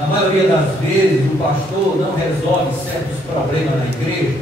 na maioria das vezes, o pastor não resolve certos problemas na igreja.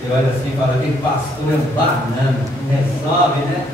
Você olha assim e fala, aquele pastor é um banana, não resolve, né?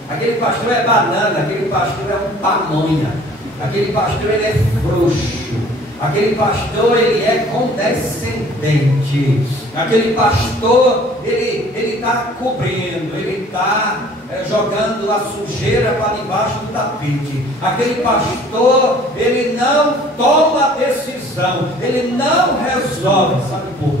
Aquele pastor é banana, aquele pastor é um pamonha, aquele pastor ele é frouxo, aquele pastor ele é condescendente, aquele pastor ele está cobrindo, ele está jogando a sujeira para debaixo do tapete. Aquele pastor ele não toma decisão, ele não resolve. Sabe por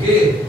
quê?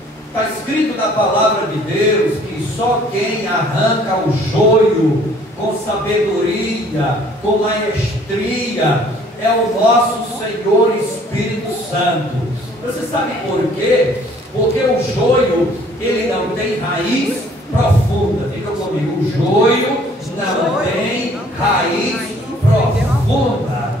Está escrito na palavra de Deus que só quem arranca o joio com sabedoria, com maestria, é o nosso Senhor Espírito Santo. Você sabe por quê? Porque o joio, ele não tem raiz profunda. Diga comigo, o joio não tem raiz profunda.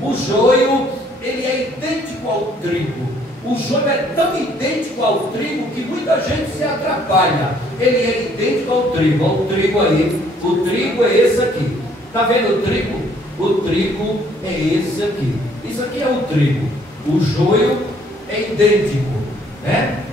O joio, ele é idêntico ao trigo. O joio é tão idêntico ao trigo que muita gente se atrapalha. Ele é idêntico ao trigo. Olha o trigo aí. O trigo é esse aqui. Está vendo o trigo? O trigo é esse aqui. Isso aqui é o trigo. O joio é idêntico, né?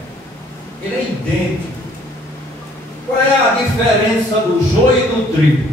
Ele é idêntico. Qual é a diferença do joio e do trigo?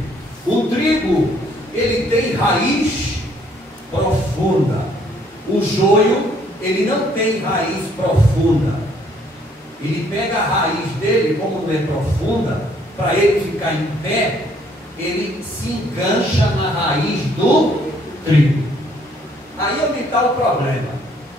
O trigo, ele tem raiz profunda. O joio, ele não tem raiz profunda. Ele pega a raiz dele, como não é profunda, para ele ficar em pé, ele se engancha na raiz do trigo. Aí onde está o problema?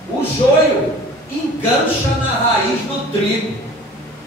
O joio engancha na raiz do trigo,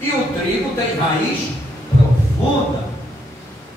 e o trigo tem raiz profunda,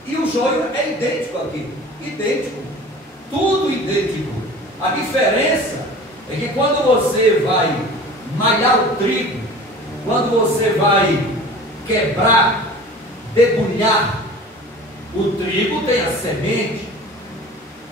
e o joio é idêntico aqui, idêntico, tudo idêntico. A diferença é que quando você vai malhar o trigo, quando você vai quebrar, debulhar, o trigo tem a semente,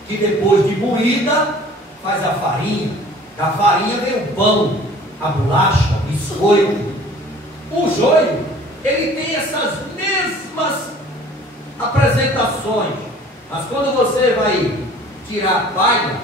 que depois de moída faz a farinha. Da farinha vem o pão, a bolacha, o biscoito. O joio, ele tem essas mesmas apresentações, mas quando você vai tirar a palha,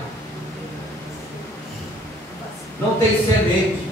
não tem semente,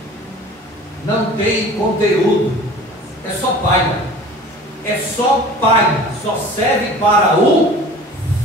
não tem conteúdo, é só palha. É só palha, só serve para o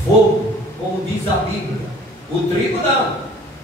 fogo, como diz a Bíblia. O trigo não,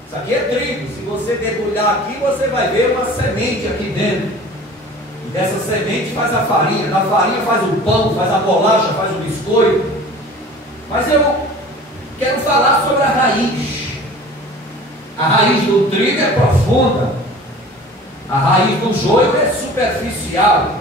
isso aqui é trigo. Se você debulhar aqui, você vai ver uma semente aqui dentro, e dessa semente faz a farinha, da farinha faz o pão, faz a bolacha, faz o biscoito. Mas eu quero falar sobre a raiz. A raiz do trigo é profunda, a raiz do joio é superficial.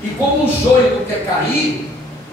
E como o joio não quer cair,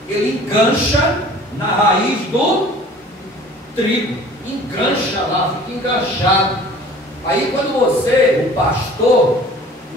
ele engancha na raiz do trigo, engancha lá, fica enganchado. Aí quando você, o pastor,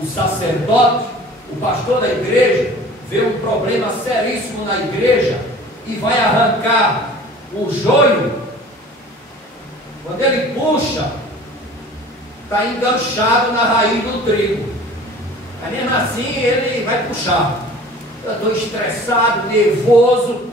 o sacerdote, o pastor da igreja, vê um problema seríssimo na igreja e vai arrancar o joio, quando ele puxa, está enganchado na raiz do trigo. Mas mesmo assim ele vai puxar. Eu estou estressado, nervoso,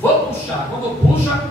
vou puxar. Quando puxa,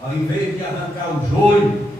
ao invés de arrancar o joio,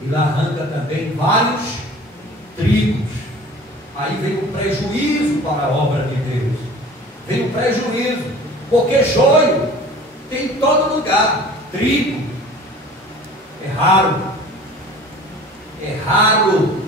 ele arranca também vários trigos. Aí vem o prejuízo para a obra de Deus. Vem o prejuízo, porque joio tem em todo lugar, trigo é raro. É raro.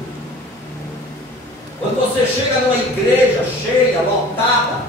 Quando você chega numa igreja cheia, lotada,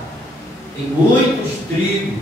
tem muitos trigos,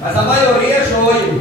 mas a maioria é joio,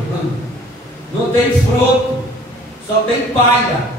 não tem fruto, só tem palha,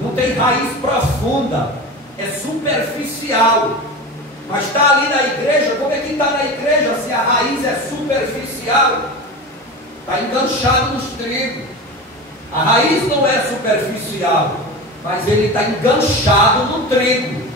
não tem raiz profunda, é superficial. Mas está ali na igreja. Como é que está na igreja se a raiz é superficial? Está enganchado nos trigos. A raiz não é superficial, mas ele está enganchado no trigo.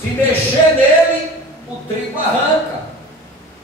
Se mexer nele, o trigo arranca.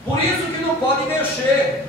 Por isso que não pode mexer.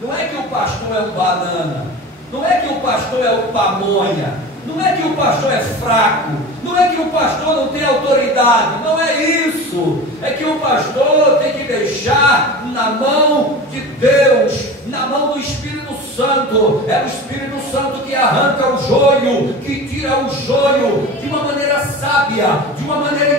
Não é que o pastor é um banana, não é que o pastor é um pamonha, não é que o pastor é fraco, não é que o pastor não tem autoridade, não é isso. É que o pastor tem que deixar na mão de Deus, na mão do Espírito Santo, é o Espírito Santo que arranca o joio, que tira o joio de uma maneira sábia, de uma maneira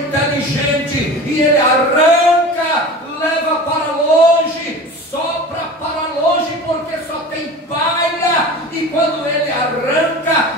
inteligente, e ele arranca, leva para longe, sopra para longe, porque só tem palha, e quando ele arranca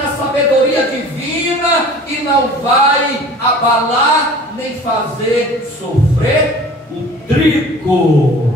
na sabedoria divina, e não vai abalar, nem fazer sofrer o trigo.